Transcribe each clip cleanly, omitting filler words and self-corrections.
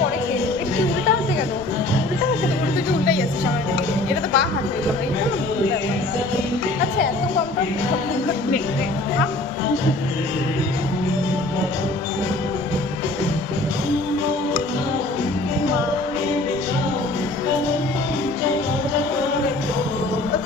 পরে খেয়ে নেবো। একটু উল্টা হচ্ছে কেন? উল্টা হচ্ছে তো, উল্টো যে উল্টাই যাচ্ছে আমার দিকে। এটা তো বাঁ হাত হয়ে গেল, এটা না ভুল ব্যাপার। আচ্ছা এত কমটা নেই নে, থাম।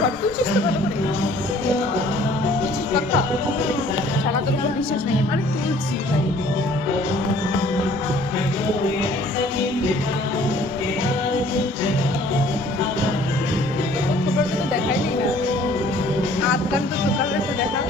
ঘর তুলছিস তো ভালো করে, তুলছিস পাক্কা? সারা তোর উপর বিশ্বাস নেই আমার, তুলছি ভাই। ছোটটা তো দেখাইনি না, আধ গান তো সকালে তো দেখা।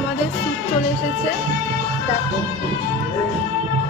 আমাদের স্যুপ চলে এসেছে, দেখো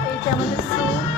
এই যে আমাদের স্যুপ।